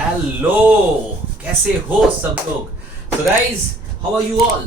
Hello, कैसे हो सब लोग? So guys, how are you all?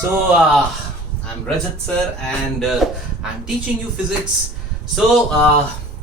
So I am Rajat sir and I am teaching you physics. So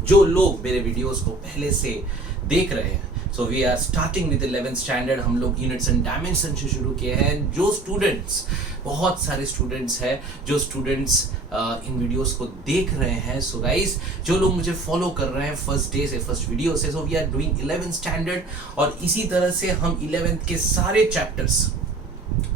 जो लोग मेरे वीडियोस को पहले से देख रहे हैं, so we are starting with 11th standard. हम लोग यूनिट्स एंड डायमेंशन से शुरू किए हैं. जो स्टूडेंट्स, बहुत सारे स्टूडेंट्स हैं जो स्टूडेंट्स इन वीडियोस को देख रहे हैं. सो गाइस, जो लोग मुझे फॉलो कर रहे हैं फर्स्ट डे से, फर्स्ट वीडियो से, so we are doing 11th standard. और इसी तरह से हम 11th के सारे चैप्टर्स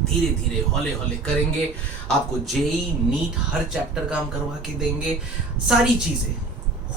धीरे धीरे हौले हौले करेंगे. आपको जेई नीट हर चैप्टर का हम करवा के देंगे. सारी चीजें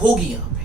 होगी यहाँ पे.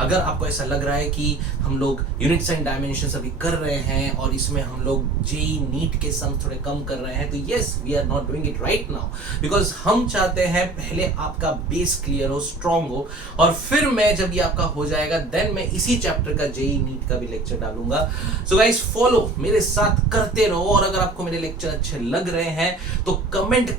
अगर आपको ऐसा लग रहा है कि हम लोग यूनिट्स एंड डायमेंशंस अभी कर रहे हैं और इसमें हम लोग जेई नीट के सम थोड़े कम कर रहे हैं, तो yes, we are not doing it right now, because हम चाहते हैं पहले आपका बेस क्लियर हो, स्ट्रांग हो, और फिर मैं जब ये आपका हो जाएगा देन मैं इसी चैप्टर का जेई नीट का भी लेक्चर डालूंगा. सो गाइस, फॉलो मेरे साथ करते रहो. और अगर आपको मेरे लेक्चर अच्छे लग रहे हैं तो कमेंट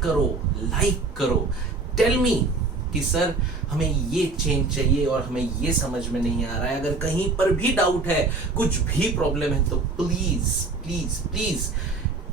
करो, लाइक करो, टेल मी कि सर हमें ये चेंज चाहिए और हमें ये समझ में नहीं आ रहा है. अगर कहीं पर भी डाउट है, कुछ भी प्रॉब्लम है, तो प्लीज प्लीज प्लीज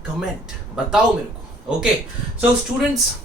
कमेंट बताओ मेरे को. ओके, सो स्टूडेंट्स,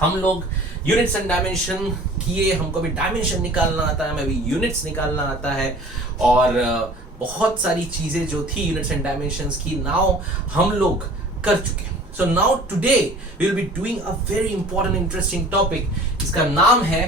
हम लोग यूनिट्स एंड डायमेंशन किए. हमको भी डायमेंशन निकालना आता है, हमें भी यूनिट्स निकालना आता है, और बहुत सारी चीजें जो थी यूनिट्स एंड डायमेंशंस की नाउ हम लोग कर चुके हैं. So now today we will be doing a very important interesting topic. इसका नाम है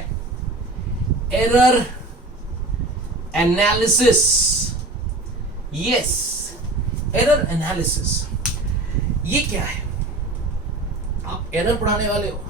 error analysis. Yes, error analysis. ये क्या है? आप एरर पढ़ाने वाले हो.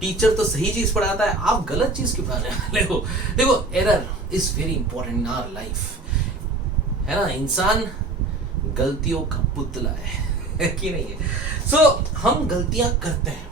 टीचर तो सही चीज पढ़ाता है, आप गलत चीज क्यों पढ़ाने वाले हो? देखो, error is very important in our life, है ना. इंसान गलतियों का पुतला है कि नहीं है? सो हम गलतियां करते हैं,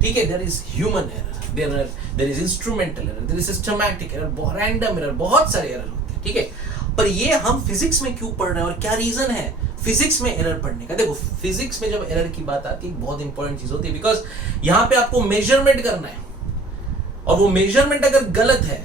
ठीक है. There is human error, there is instrumental error, there is systematic error, random error, बहुत सारे एरर होते हैं, ठीक है. पर ये हम फिजिक्स में क्यों पढ़ रहे हैं और क्या रीजन है फिजिक्स में एरर पढ़ने का? देखो, फिजिक्स में जब एरर की बात आती है, बहुत इंपॉर्टेंट चीज होती है, बिकॉज यहां पे आपको मेजरमेंट करना है, और वो मेजरमेंट अगर गलत है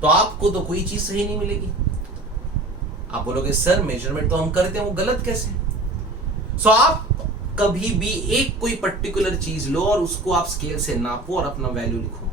तो आपको तो कोई चीज सही नहीं मिलेगी. आप बोलोगे सर मेजरमेंट तो हम करते हैं, वो गलत कैसे? सो आप कभी भी एक कोई पर्टिकुलर चीज लो और उसको आप स्केल से नापो और अपना वैल्यू लिखो.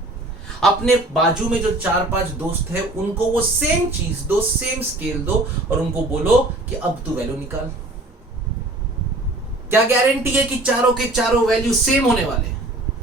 अपने बाजू में जो 4-5 दोस्त है उनको वो सेम चीज दो, सेम स्केल दो, और उनको बोलो कि अब तू वैल्यू निकाल. क्या गारंटी है कि चारों के चारों वैल्यू सेम होने वाले?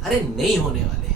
अरे नहीं होने वाले.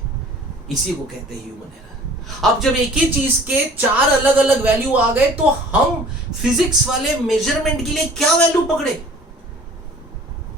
इसी को कहते हैं ह्यूमन एरर. अब जब एक ही चीज के 4 अलग अलग वैल्यू आ गए तो हम फिजिक्स वाले मेजरमेंट के लिए क्या वैल्यू पकड़े?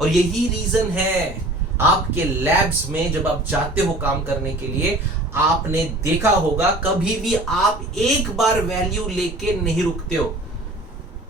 और यही रीजन है आपके लैब्स में जब आप जाते हो काम करने के लिए, आपने देखा होगा कभी भी आप एक बार वैल्यू लेके नहीं रुकते हो.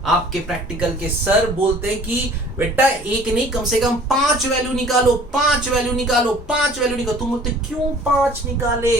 आपके प्रैक्टिकल के सर बोलते हैं कि बेटा एक नहीं, कम से कम 5 वैल्यू निकालो, 5 वैल्यू निकालो, 5 वैल्यू निकालो. तुम बोलते क्यों 5 निकाले?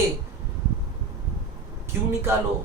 क्यों निकालो?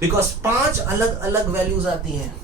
बिकॉज 5 अलग अलग वैल्यूज आती हैं,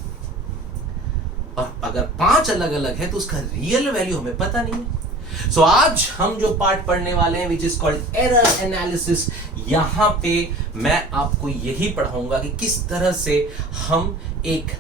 और अगर 5 अलग अलग है तो उसका रियल वैल्यू हमें पता नहीं है. सो आज हम जो पार्ट पढ़ने वाले हैं, which is called error analysis, यहां पे मैं आपको यही पढ़ाऊंगा कि किस तरह से हम एक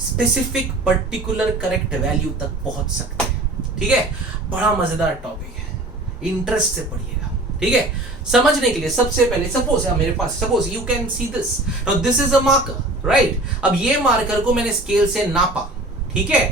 स्पेसिफिक पर्टिकुलर करेक्ट वैल्यू तक पहुंच सकते हैं. ठीक है, बड़ा मजेदार टॉपिक है, इंटरेस्ट से पढ़िएगा. ठीक है, समझने के लिए सबसे पहले सपोज मेरे पास, suppose you can see this, now this is a marker, right. अब ये मार्कर को मैंने स्केल से नापा, ठीक है,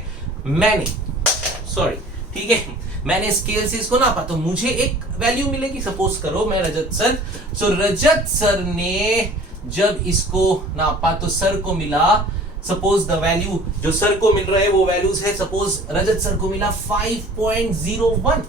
ठीक है, मैंने स्केल से इसको नापा, तो मुझे एक वैल्यू मिलेगी. सपोज करो मैं रजत सर, सो रजत सर ने जब इसको नापा तो सर को मिला, सपोज द वैल्यू जो सर को मिल रहा है वो वैल्यूज है, सपोज रजत सर को मिला 5.01.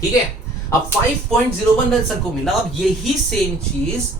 ठीक है, अब 5.01 रजत सर को मिला. अब यही सेम चीज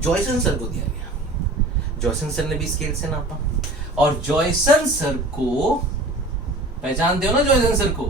जॉयसन सर को दिया गया. जॉयसन सर ने भी स्केल से नापा, और जॉयसन सर को पहचानते हो ना, जॉयसन सर को,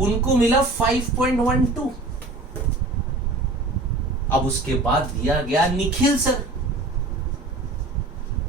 उनको मिला 5.12. अब उसके बाद दिया गया निखिल सर,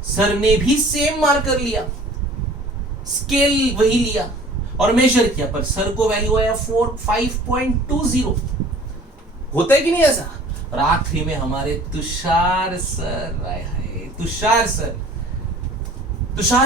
सर ने भी सेम मार्कर लिया, स्केल वही लिया और मेजर किया, पर सर को वैल्यू आया 5.20. होता है कि नहीं ऐसा? और आखिरी में हमारे तुषार सर आए, तुषार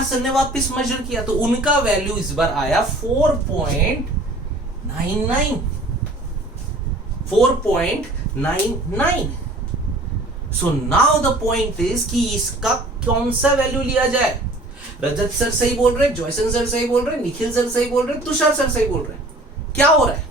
सर ने वापस मेजर किया तो उनका वैल्यू इस बार आया 4.99 4.99। So now the point is कि इसका कौन सा वैल्यू लिया जाए। रजत सर सही बोल रहे, जॉयसन सर सही बोल रहे, निखिल सर सही बोल रहे, तुषार सर सही बोल रहे। क्या हो रहा है?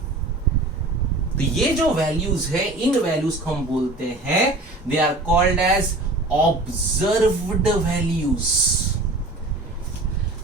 तो ये जो वैल्यूज है, इन वैल्यूज को हम बोलते हैं, they are called as observed values.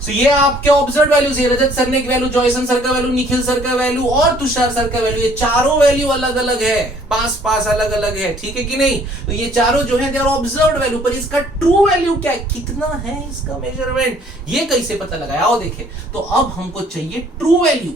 तो ये आपके ऑब्जर्व वैल्यूज है। रजत सर ने एक वैल्यू, जॉयसन सर का वैल्यू, निखिल सर का वैल्यू और तुषार सर का वैल्यू, ये चारों वैल्यू अलग अलग है, पास अलग अलग है, ठीक है कि नहीं। तो ये चारों जो है दे आर ऑब्जर्व्ड वैल्यू, पर इसका ट्रू वैल्यू क्या है, कितना है इसका मेजरमेंट, ये कैसे पता लगाया? आओ देखें। तो अब हमको चाहिए ट्रू वैल्यू।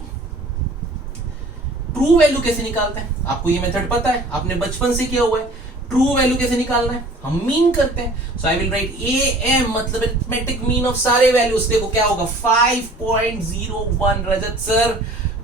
ट्रू वैल्यू कैसे निकालते हैं? आपको ये मेथड पता है, आपने बचपन से किया हुआ है। ट्रू वैल्यू कैसे निकालना है? हम मीन करते हैं। So I will write AM मतलब अरिथमेटिक मीन ऑफ सारे वैल्यूज। देखो क्या होगा, 5.01 Rajat sir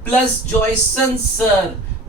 plus Joyson sir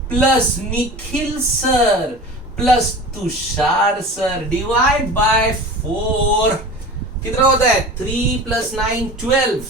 plus Nikhil sir plus Tushar sir divide by 4 कितना होता है? 3 + 9 12,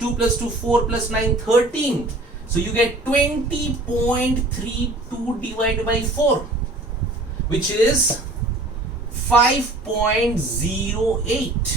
2 + 2 4 + 9 13। So you get 20.32 divided by 4, which is 5.08।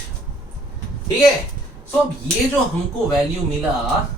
ठीक है। सो अब ये जो हमको वैल्यू मिला,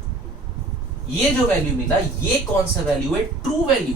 ये कौन सा वैल्यू है? True value.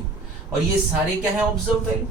और ये सारे क्या है? Observe value.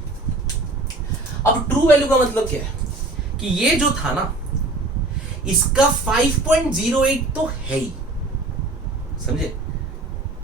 अब ट्रू वैल्यू का मतलब क्या है कि ये जो था ना, इसका 5.08 तो है ही, समझे।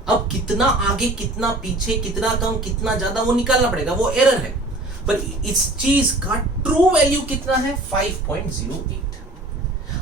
अब कितना आगे, कितना पीछे, कितना कम, कितना ज्यादा, वो निकालना पड़ेगा, वो एरर है। पर इस चीज का ट्रू वैल्यू कितना है? 5.08।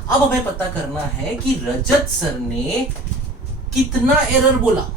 अब हमें पता करना है कि रजत सर ने कितना एरर बोला,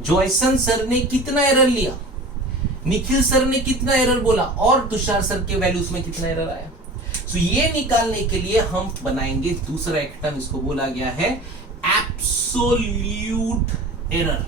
जॉयसन सर ने कितना एरर लिया, निखिल सर ने कितना एरर बोला और तुषार सर के वैल्यूज में कितना एरर आया। सो ये निकालने के लिए हम बनाएंगे दूसरा एक टर्म, इसको बोला गया है एब्सोल्यूट एरर।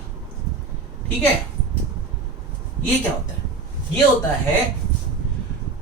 ठीक है। ये क्या होता है? ये होता है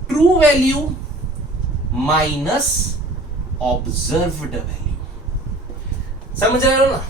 true value minus observed value. समझ रहे हो ना?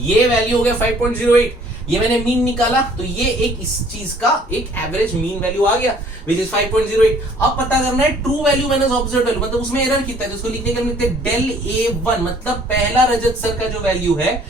ये वैल्यू हो गया 5.08, ये मैंने मीन निकाला, तो ये एक इस चीज का एक एवरेज मीन वैल्यू आ गया विच इज 5.08। अब पता करना है true value minus observed value, मतलब उसमें एरर कितना है, तो उसको लिखने के लिए लिखते हैं del A1, मतलब पहला रजत सर का जो वैल्यू है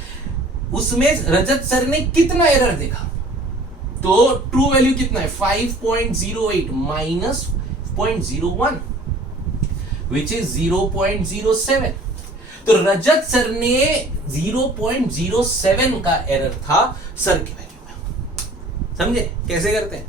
उसमें रजत सर ने कितना एरर देखा। तो ट्रू वैल्यू कितना है? 5.08 माइनस 0.01 विच इज 0.07। तो रजत सर ने 0.07 का एरर था सर के वैल्यू में। समझे कैसे करते हैं?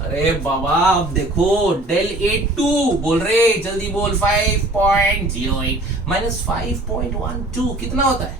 अरे बाबा अब देखो del A2 बोल रहे, जल्दी बोल। 5.08 माइनस 5.12 कितना होता है?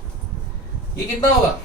ये कितना होगा?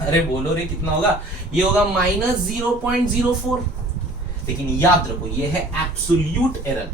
अरे बोलो रे कितना होगा? ये होगा माइनस 0.04। लेकिन याद रखो ये है absolute error.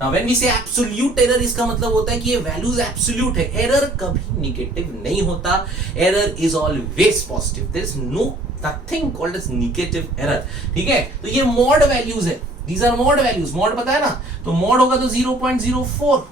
Now when we say absolute error, इसका मतलब होता है कि ये वैल्यूज एब्सोल्यूट है, एरर कभी नेगेटिव नहीं होता, error is always positive, there is no nothing called as negative error. ठीक है। तो ये मॉड वैल्यूज है, these are mod values. Mod पता है ना, तो मॉड होगा तो 0.04।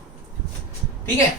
ठीक है।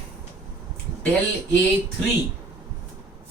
del A3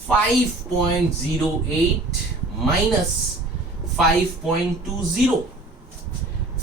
5.08 माइनस 5.20,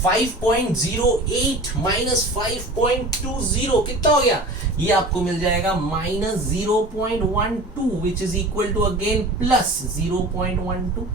5.08 माइनस 5.20 कितना हो गया? ये आपको मिल जाएगा minus 0.12 which is equal to again plus 0.12।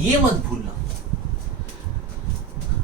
ये मत भूलना,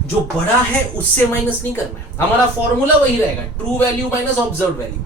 जो बड़ा है उससे माइनस नहीं करना है। हमारा फॉर्मूला वही रहेगा, true value minus observe value.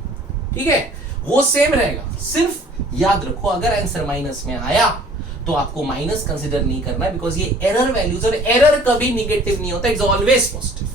ठीक है, वो सेम रहेगा। सिर्फ याद रखो अगर आंसर माइनस में आया तो आपको माइनस कंसीडर नहीं करना है, बिकॉज ये एरर वैल्यूज, और एरर कभी नेगेटिव नहीं होता, it's always positive.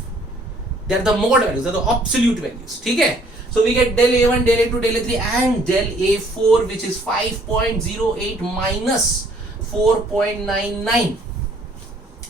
They are the mod values, are the absolute values. ठीक है। So we get del A1, del A2, del A3 and del A4 which is 5.08 minus 4.99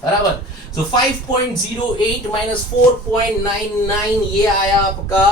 बराबर। सो 5.08 minus 4.99 ये आया आपका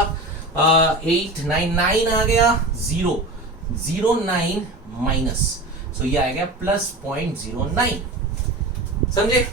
899 आ गया, 009 माइनस, सो ये आ गया प्लस 0.09। समझे?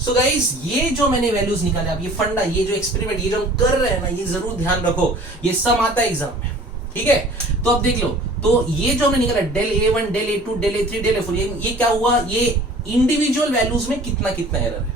सो गाइस, ये जो मैंने वैल्यूज निकाले, आप ये फंडा, ये जो एक्सपेरिमेंट, ये जो हम कर रहे हैं ना, ये जरूर ध्यान रखो, ये सब आता है एग्जाम में, ठीक है। तो अब देख लो, तो ये जो हमने निकाला del A1, del A2, del A3, del A4, ये क्या हुआ, ये इंडिविजुअल वैल्यूज में कितना कितना एरर है।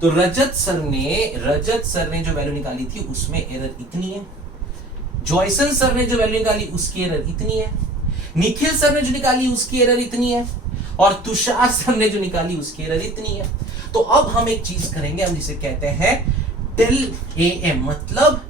तो रजत सर ने जो वैल्यू निकाली थी उसमें एरर इतनी है, जॉयसन सर ने जो वैल्यू निकाली उसकी एरर इतनी है, निखिल सर ने जो निकाली उसकी एरर इतनी है, और तुषार सर ने जो निकाली उसकी एरर इतनी है। तो अब हम एक चीज करेंगे, हम जिसे कहते हैं डेल AM, मतलब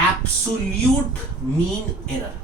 एब्सोल्यूट मीन एरर।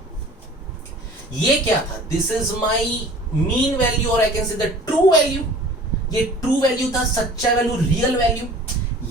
ये क्या था, this is my mean value और I can say the true value. ये ट्रू वैल्यू था, सच्चा वैल्यू, रियल वैल्यू।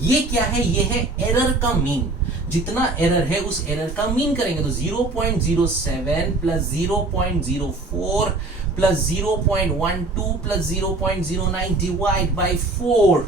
ये क्या है, ये है एरर का मीन। जितना एरर है उस एरर का मीन करेंगे, तो 0.07 plus 0.04 plus 0.12 plus 0.09 divide by 4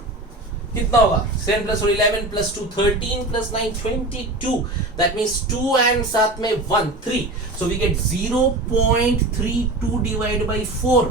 कितना होगा, 7 plus 11 plus 2 13 plus 9 22, that means 2 and साथ में 1 3, so we get 0.32 divide by 4,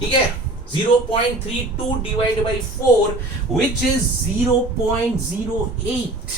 ठीक है, 0.32 डिवाइड बाय 4 which is 0.08।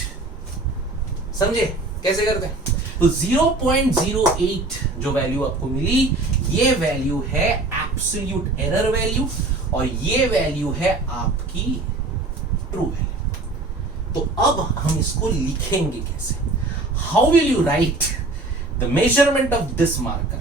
समझे कैसे करते हैं। तो 0.08 जो वैल्यू आपको मिली, ये वैल्यू है एब्सोल्यूट एरर वैल्यू, और ये वैल्यू है आपकी ट्रू वैल्यू। तो अब हम इसको लिखेंगे कैसे, how will you write the measurement of this marker.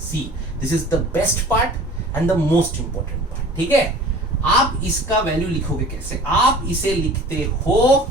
See, this is the best part and the most important part, ठीक है। आप इसका वैल्यू लिखोगे कैसे, आप इसे लिखते हो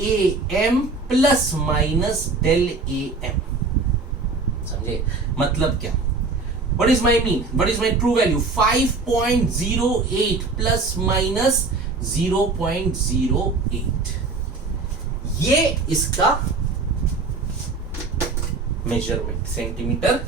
AM plus minus del AM। समझे मतलब क्या, what is my mean, what is my true value, 5.08 plus minus 0.08, ये इसका मेजरमेंट, सेंटीमीटर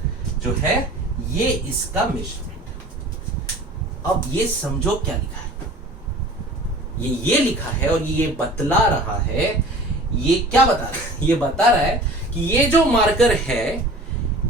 जो है ये इसका मेजरमेंट। अब ये समझो क्या लिखा है, ये लिखा है और ये बतला रहा है, ये क्या बता रहा है, ये बता रहा है कि ये जो मार्कर है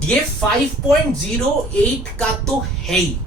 ये 5.08 का तो है ही,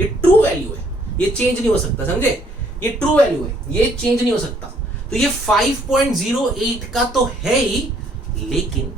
ये ट्रू वैल्यू है, ये चेंज नहीं हो सकता, समझे, ये ट्रू वैल्यू है, ये चेंज नहीं हो सकता। तो ये 5.08 का तो है ही, लेकिन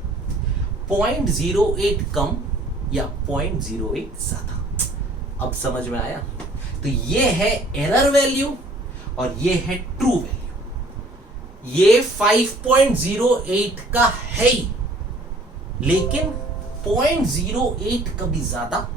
0.08 कम या 0.08 ज्यादा। अब समझ में आया। तो ये है एरर वैल्यू और ये है ट्रू वैल्यू। ये 5.08 का है ही, लेकिन 0.08 कभी ज्यादा,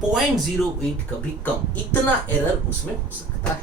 0.08 कभी कम, इतना एरर उसमें हो सकता है,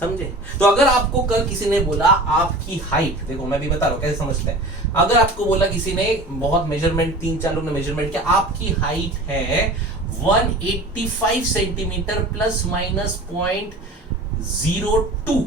समझे। तो अगर आपको कल किसी ने बोला आपकी हाइट, देखो मैं भी बता रहा हूं कैसे समझते हैं। अगर आपको बोला किसी ने, बहुत मेजरमेंट 3-4 लोग ने मेजरमेंट किया, आपकी हाइट है 185 सेंटीमीटर प्लस माइनस 0.02,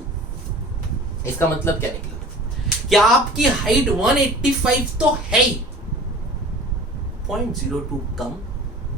इसका मतलब क्या निकला, क्या आपकी हाइट 185 तो है ही, 0.02 कम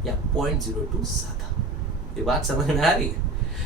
या 0.02 ज्यादा। ये बात समझ में आ रही है,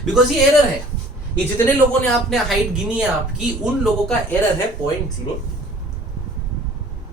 बिकॉज ये एरर है। ये जितने लोगों ने आपने हाइट गिनी है आपकी, उन लोगों का एरर है 0.02।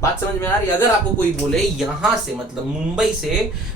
बात समझ में आ रही है। अगर आपको कोई बोले यहां से, मतलब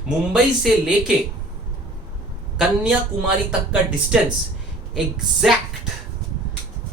मुंबई से लेके कन्याकुमारी तक का डिस्टेंस एग्जैक्ट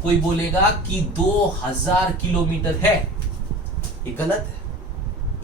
कोई बोलेगा कि 2000 किलोमीटर है, ये गलत है।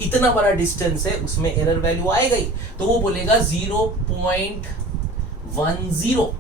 इतना बड़ा डिस्टेंस है, उसमें एरर वैल्यू आएगा ही, तो वो बोलेगा 0.10।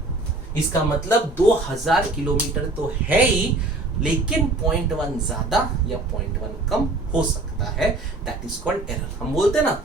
इसका मतलब 2000 किलोमीटर तो है ही, लेकिन 0.1 ज्यादा या 0.1 कम हो सकता है, दैट इज कॉल्ड एरर। हम बोलते हैं ना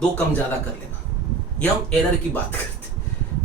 2 कम ज्यादा कर लेना, ये हम एरर की बात करते,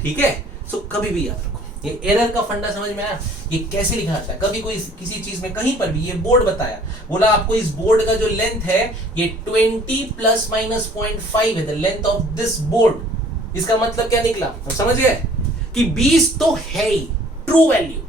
ठीक है। सो कभी भी याद रखो, ये एरर का फंडा समझ में आया, ये कैसे लिखा जाता है। कभी कोई किसी चीज में कहीं पर भी, ये बोर्ड बताया, बोला आपको इस बोर्ड का जो लेंथ है ये 20 प्लस माइनस 0.5 है, the length of this board. इसका मतलब क्या निकला, तो समझ गए कि 20 तो है ही ट्रू वैल्यू,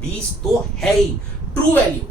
20 तो है ही ट्रू वैल्यू,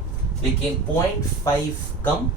लेकिन 0.5 कम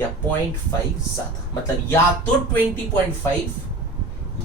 या 0.5 ज्यादा, मतलब या तो 20.5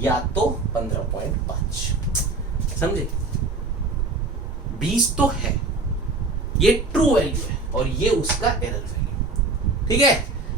या तो 15.5, समझे। 20 तो है, ये ट्रू वैल्यू है और ये उसका एरर वैल्यू, ठीक है।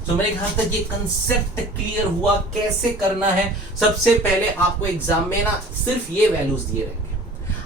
तो मेरे ख्याल तक ये कंसेप्ट क्लियर हुआ कैसे करना है। सबसे पहले आपको एग्जाम में ना सिर्फ ये वैल्यूज दिए रहेंगे,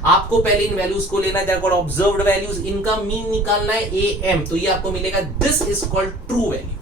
आपको पहले इन वैल्यूज को लेना है, ऑब्जर्व्ड वैल्यूज, इनका मीन निकालना है am, तो ये आपको मिलेगा this is called true value,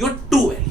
your true value.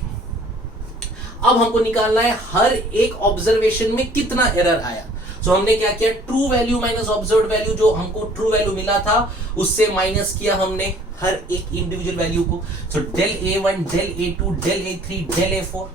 अब हमको निकालना है हर एक ऑब्जर्वेशन में कितना एरर आया। सो हमने क्या किया, true value minus observed value, जो हमको ट्रू वैल्यू मिला था उससे माइनस किया हमने हर एक इंडिविजुअल वैल्यू को। So del A1, del A2, del A3, del A4,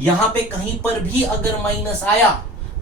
यहां पे कहीं पर भी अगर माइनस आया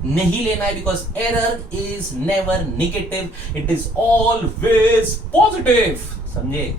नहीं लेना है, because error is never negative, it is always positive, समझे?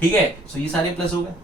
ठीक है, सो ये सारे प्लस हो गए,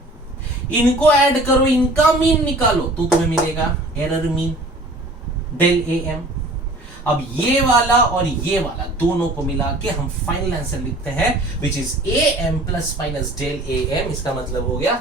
इनको ऐड करो, इनका मीन निकालो, तो तुम्हें मिलेगा एरर मीन डेल AM। अब ये वाला और ये वाला दोनों को मिला के हम फाइनल आंसर लिखते हैं, which is AM plus minus del AM। इसका मतलब हो गया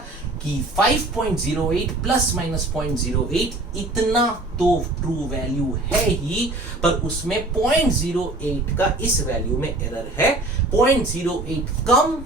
कि 5.08 प्लस माइनस 0.08 इतना तो ट्रू वैल्यू है ही, पर उसमें 0.08 का इस वैल्यू में एरर है, 0.08 कम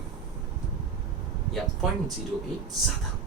या 0.08 ज्यादा।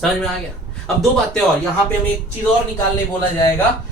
समझ में आ गया? अब दो बातें और, यहां पे हमें एक चीज और निकालने बोला जाएगा,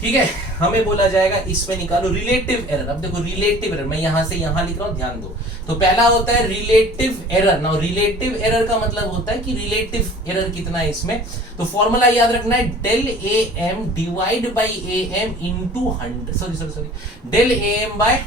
ठीक है? हमें बोला जाएगा इसमें निकालो रिलेटिव एरर। अब देखो रिलेटिव एरर, मैं यहां से यहां लिख रहा हूं, ध्यान दो। तो पहला होता है relative error. Now relative error का मतलब होता है कि रिलेटिव एरर कितना है इसमें, तो फॉर्मूला याद रखना है del AM divide by AM into 100, sorry del AM by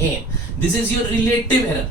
AM, this is your relative error.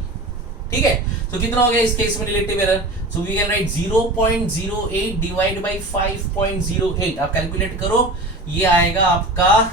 ठीक है, तो कितना हो गया इस केस में relative error? So we can write 0.08 divide by 5.08, आप कैलकुलेट करो, ये आएगा आपका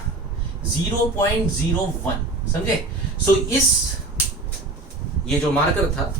0.01, समझे? सो इस ये जो मार्कर था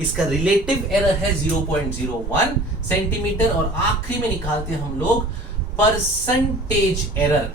इसका रिलेटिव एरर है 0.01 सेंटीमीटर, और आखिरी में निकालते हैं हम लोग percentage error.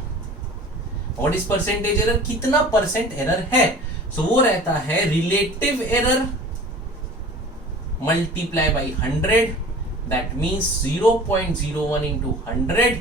What is percentage error? कितना परसेंट एरर है? सो वो रहता है relative error multiply by 100, that means 0.01 into 100,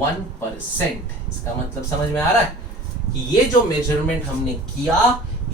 1%। इसका मतलब समझ में आ रहा है कि ये जो मेजरमेंट हमने किया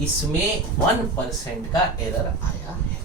इसमें 1% का एरर आया है।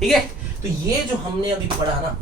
ठीक है, तो ये जो हमने अभी पढ़ा ना,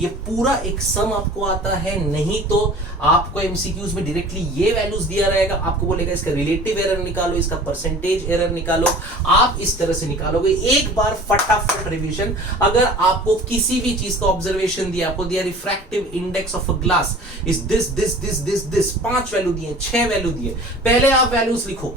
ये पूरा एक सम आपको आता है, नहीं तो आपको एमसीक्यूज में डायरेक्टली ये वैल्यूज दिया रहेगा, आपको बोलेगा इसका रिलेटिव एरर निकालो, इसका परसेंटेज एरर निकालो, आप इस तरह से निकालोगे। एक बार फटाफट रिवीजन, अगर आपको किसी भी चीज का ऑब्जर्वेशन दिया, आपको दिया refractive index of a glass is this this this this this, 5 value दिए, 6 वैल्यू दिए, पहले आप वैल्यूज लिखो,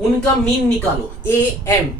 उनका मीन निकालो, AM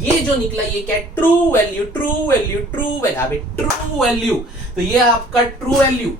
ये जो निकला ये क्या है? True value, true value, true value, अबे ट्रू वैल्यू, तो ये आपका ट्रू वैल्यू,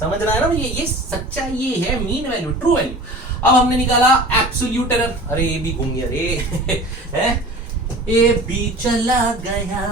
समझ रहा है ना? ये सच्चा ये है मीन वैल्यू, ट्रू वैल्यू। अब हमने निकाला एब्सोल्यूट एरर, अरे ये भी घूम गया रे है, ए बी चला गया,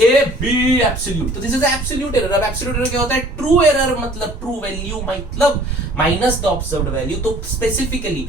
ए बी एब्सोल्यूट, तो दिस इज एब्सोल्यूट एरर। अब एब्सोल्यूट एरर क्या होता है? ट्रू एरर मतलब ट्रू वैल्यू मतलब माइनस द ऑब्जर्व्ड वैल्यू। तो स्पेसिफिकली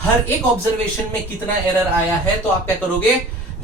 हर एक ऑब्जर्वेशन में कितना एरर आया है, तो आप क्या करोगे,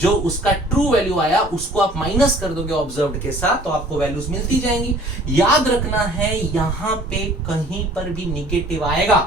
जो उसका ट्रू वैल्यू आया उसको आप माइनस कर दोगे ऑब्जर्व्ड के साथ, तो आपको वैल्यूज मिलती जाएंगी। याद रखना है यहां पे कहीं पर भी निगेटिव आएगा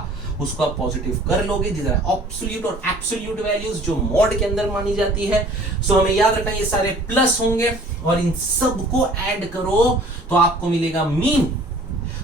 उसको आप पॉजिटिव कर लोगे, जिधर एब्सोल्यूट और एब्सोल्यूट वैल्यूज जो मॉड के अंदर मानी जाती है। सो हमें याद रखना ये सारे प्लस होंगे, और इन सब को ऐड करो तो आपको मिलेगा मीन,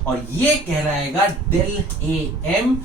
और ये कहलाएगा del AM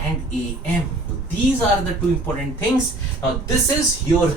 and AM. So these are the two important things. Now this is your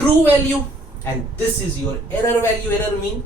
true value and this is your error value, error mean.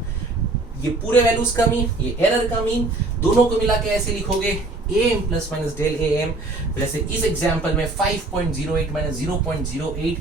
ये पूरे वैल्यूज का मीन, ये एरर का मीन, दोनों को मिला के ऐसे लिखोगे AM plus minus del AM। जैसे इस एग्जांपल में 5.08 minus 0.08,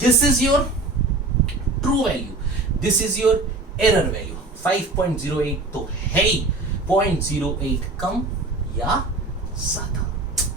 this is your true value, this is your error value. 5.08 तो है ही, 0.08 कम या ज्यादा,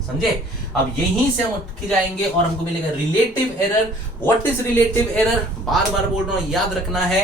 समझे? अब यहीं से हम उठ जाएंगे और हमको मिलेगा relative error. What is relative error? बार बार बोल रहा हूं, याद रखना है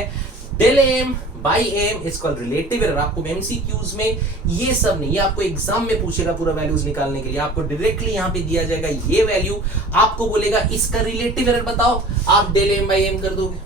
del AM by AM is called relative error. आपको एमसीक्यूज में ये सब नहीं, ये आपको एग्जाम में पूछेगा पूरा वैल्यूज निकालने के लिए, आपको डायरेक्टली यहां पे दिया जाएगा ये वैल्यू, आपको बोलेगा इसका रिलेटिव एरर बताओ, आप डेल AM बाई AM कर दोगे,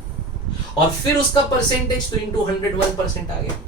और फिर उसका परसेंटेज तो इंटू 100, 1% आ गया।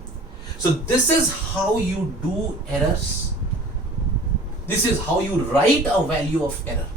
So this is how you do errors, this is how you right a value of error.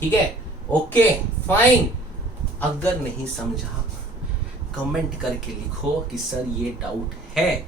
ठीक है, ओके फाइन। अगर नहीं समझा, कमेंट करके लिखो कि सर ये डाउट है।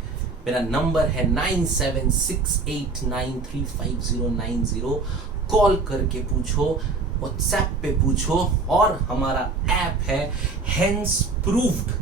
मेरा नंबर है 9768935090। कॉल करके पूछो, व्हाट्सएप पे पूछो, और हमारा ऐप है हेंस प्रूव्ड,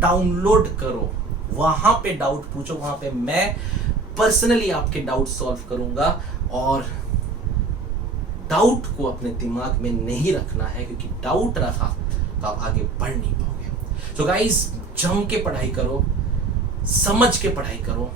डाउनलोड करो, वहां पे डाउट पूछो, वहां पे मैं पर्सनली आपके डाउट सॉल्व करूंगा। और डाउट को अपने दिमाग में नहीं रखना है, क्योंकि डाउट रखा तो आप आगे बढ़ नहीं पाओगे। सो गाइस, जम के पढ़ाई करो, समझ के पढ़ाई करो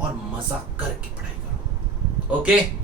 और मजा करके पढ़ाई करो। ओके।